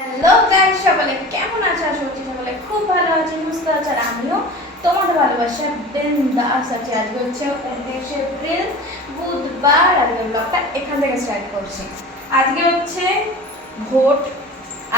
Hello guys, সকলে কেমন আছো? আশা করছি সকলে খুব ভালো আছে, সুস্থ আছে। আর আমিও তোমাদের ভালোবাসার বিন্দাস আছি। আজকে হচ্ছে 29 এপ্রিল, বুধবার। আজকে ব্লগটা এখান থেকে স্টার্ট করছি। আজকে হচ্ছে ভোট,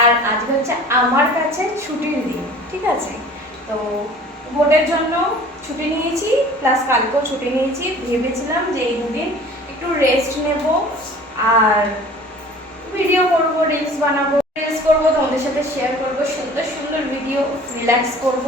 আর আজকে হচ্ছে আমার কাছে ছুটির দিন, ঠিক আছে? তো ভোটের জন্য ছুটি নিয়েছি, প্লাস কালকেও ছুটি নিয়েছি। ভেবেছিলাম যে এই দুদিন একটু রেস্ট নেব, আর ভিডিও করব, রিলস বানাবো, রিলস করবো, তোমাদের সাথে শেয়ার করব সুন্দর সুন্দর ভিডিও, রিল্যাক্স করব।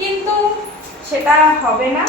কিন্তু সেটা হবে না,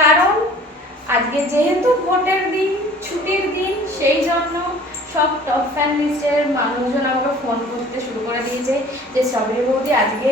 কারণ আজকে যেহেতু ভোটের দিন, ছুটির দিন, সেই জন্য সব টপ ফ্যান লিস্টের মানুষজন আমাকে ফোন করতে শুরু করে দিয়েছে যে স্ট্রবেরি বৌদি, আজকে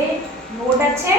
ভোট আছে,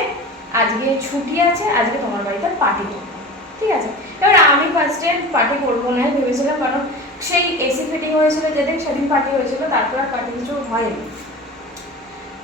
আজকে ছুটি আছে, আজকে তোমার বাড়িতে পার্টি করবো, ঠিক আছে? এবার আমি ফার্স্টে পার্টি করবো না ভেবেছিলাম, কারণ সেই এসি ফিটিং হয়েছিল যেদিন, সেদিন পার্টি হয়েছিল, তারপর আর পার্টি কিছু হয়নি।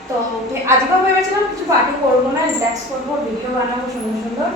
তো আজকেও ভেবেছিলাম কিছু পার্টি করবো না, রিল্যাক্স করবো, ভিডিও বানাবো সুন্দর সুন্দর।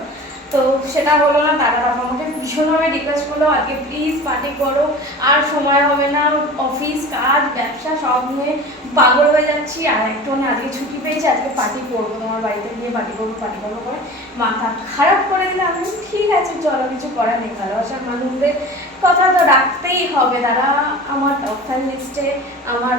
তো সেটা হলো না। তারা আমাকে ভীষণভাবে রিকোয়েস্ট করলো আজকে প্লিজ পার্টি করো, আর সময় হবে না, অফিস কাজ ব্যবসা সব নিয়ে পাগল হয়ে যাচ্ছি, আর একটু না আজকে ছুটি পেয়েছি, আজকে পার্টি করবো, তোমার বাড়িতে গিয়ে পার্টি করবো করে মাথা খারাপ করে দিলে আমি ঠিক আছে চলো, কিছু করার নেই। ভালোবাসার মানুষদের কথা তো রাখতেই হবে, তারা আমার টপ ফ্যান লিস্টে, আমার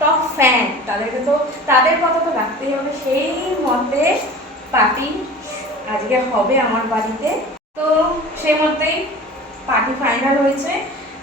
টপ ফ্যান, তাদেরকে তো তাদের কথা তো রাখতেই হবে। সেই মতে পার্টি আজকে হবে আমার বাড়িতে। তো সেই মতেই পার্টি ফাইনাল হয়েছে।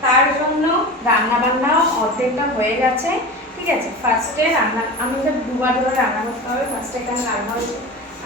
তার জন্য রান্না বান্নাও অর্ধেকটা হয়ে গেছে, ঠিক আছে? ফার্স্টে রান্না, আমি তো দুবার রান্না করতে হবে। ফার্স্টে এখানে রান্না হয়েছে,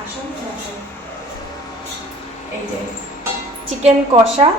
আসুন এই যে চিকেন কষা,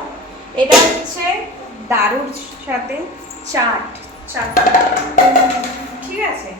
এটা হচ্ছে দারুর সাথে চাট, ঠিক আছে?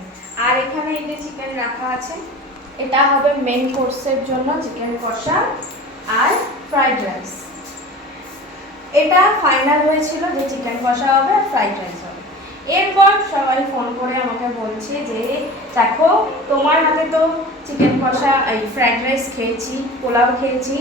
আর এখানে এই যে চিকেন রাখা আছে, এটা হবে মেন কোর্সের জন্য চিকেন কষা আর ফ্রাইড রাইস। এটা ফাইনাল হয়েছিল যে চিকেন কষা হবে আর ফ্রাইড রাইস হবে। এরপর সবাই ফোন করে আমাকে বলছে যে দেখো, তোমার হাতে তো চিকেন কষা, এই ফ্রাইড রাইস খেয়েছি, পোলাও খেয়েছি,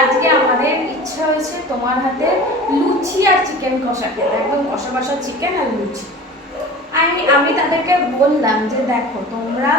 আজকে আমাদের ইচ্ছা হয়েছে তোমার হাতে লুচি আর চিকেন কষা খেতে, একদম কষা কষা চিকেন আর লুচি। আমি তাদেরকে বললাম যে দেখো, তোমরা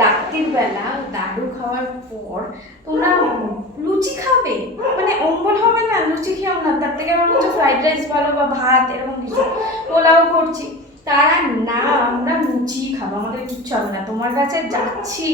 রাত্রির বেলা দাদু খাওয়ার পর তোমরা লুচি খাবে, মানে অম্বল হবে না? লুচি খেও না, তার থেকে আমার হচ্ছে ফ্রাইড রাইস ভালো, বা ভাত এরকম কিছু, পোলাও করছি। তারা না, আমরা লুচি খাবো, আমাদের কিচ্ছু হবে না, তোমার কাছে যাচ্ছি,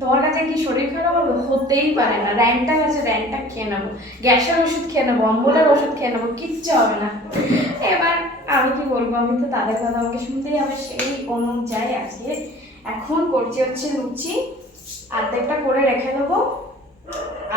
তোমার কাছে কি শরীর খারাপ হবে? হতেই পারে না, র্যানটা গেছে, র্যানটা খেয়ে নেবো, গ্যাসের ওষুধ খেয়ে নেবো, অম্বলের ওষুধ খেয়ে নেবো, কিচ্ছু হবে না। এবার আমি কি বলবো, আমি তো তাদের কথা আমাকে শুনতেই হবে। সেই অনুযায়ী আজকে এখন করছি হচ্ছে লুচি, অর্ধেকটা করে রেখে দেবো,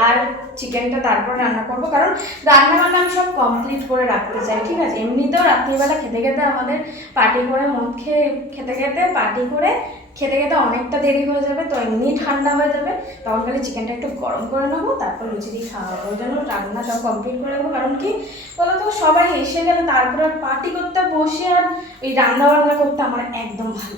আর চিকেনটা তারপর রান্না করবো, কারণ রান্না বান্না আমি সব কমপ্লিট করে রাখতে চাই, ঠিক আছে? এমনিতেও রাত্রিবেলা খেতে খেতে আমাদের পার্টি করে, মদ খেয়ে খেতে খেতে পার্টি করে খেতে খেতে অনেকটা দেরি হয়ে যাবে, তো এমনি ঠান্ডা হয়ে যাবে, তখন খালি চিকেনটা একটু গরম করে নেবো, তারপর লুচি দিয়ে খাওয়া হবে। ওই জন্য রান্না সব কমপ্লিট করে নেবো, কারণ কি বলতো, সবাই এসে গেলে তারপর আর পার্টি করতে বসে আর ওই রান্না বান্না করতে আমার একদম ভালো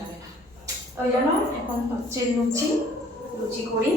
লাগে না। ওই জন্য এখন হচ্ছে লুচি লুচি করি।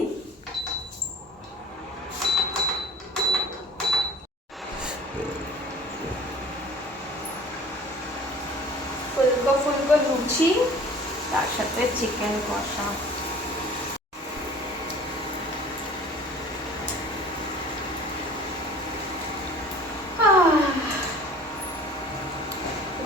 ফুলকো ফুলকো লুচি, তার সাথে চিকেন কষা।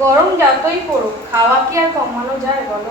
গরম যতই পড়ুক, খাওয়া কি আর কমানো যায় বলো?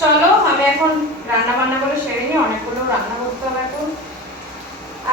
চলো আমি এখন রান্না বান্না করে সেরে নিই, অনেকগুলো রান্না করতে হবে এখন।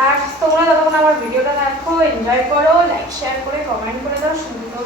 আর তোমরা ততক্ষণ আমার ভিডিওটা দেখো, এনজয় করো, লাইক শেয়ার করে কমেন্ট করে দাও সুন্দর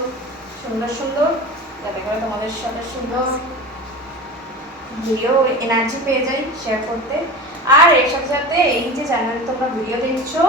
সুন্দর সুন্দর, যাতে করে তোমাদের সাথে সুন্দর ভিডিও এনার্জি পেয়ে যাই শেয়ার করতে। আর এর সাথে সাথে এই যে চ্যানেলে তোমরা ভিডিও দেখছো,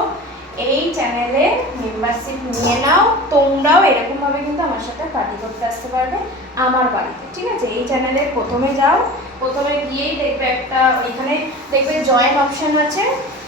এই চ্যানেলে মেম্বারশিপ নিয়ে নাও, তোমরাও এরকমভাবে কিন্তু আমার সাথে পার্টি করতে আসতে পারবে আমার বাড়িতে, ঠিক আছে? এই চ্যানেলে প্রথমে যাও, প্রথমে গিয়েই দেখবে একটা, ওইখানে দেখবে জয়েন অপশান আছে,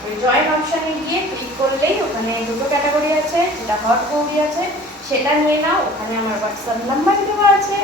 ওই জয়েন অপশানে গিয়ে ক্লিক করলেই ওখানে দুটো ক্যাটাগরি আছে, যেটা হট গৌরি আছে সেটা নিয়ে নাও। ওখানে আমার হোয়াটসঅ্যাপ নাম্বার দেওয়া আছে,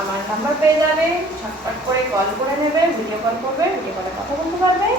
আমার নাম্বার পেয়ে যাবে, ঝটপট করে কল করে নেবে, ভিডিও কল করবে, ভিডিও কলে কথা বলতে পারবে,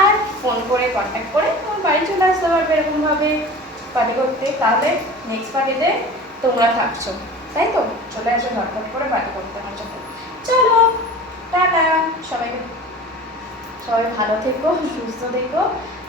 আর ফোন করে কন্ট্যাক্ট করে আমার বাড়ি চলে আসতে পারবে এরকমভাবে পার্টি করতে। তাহলে নেক্সট পার্টিতে তোমরা থাকছো। তাই তো চলে আসে ঝটপট করে পার্টি করতে আমার জন্য। চলো টাটা সবাইকে, সবাই ভালো থেকো, সুস্থ থেকো,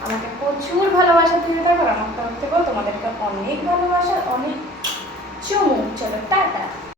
আমাকে প্রচুর ভালোবাসা দিতে থাকো, আমার তরফ থেকেও তোমাদেরকে অনেক ভালোবাসা, অনেক চুমু। চলো টাটা।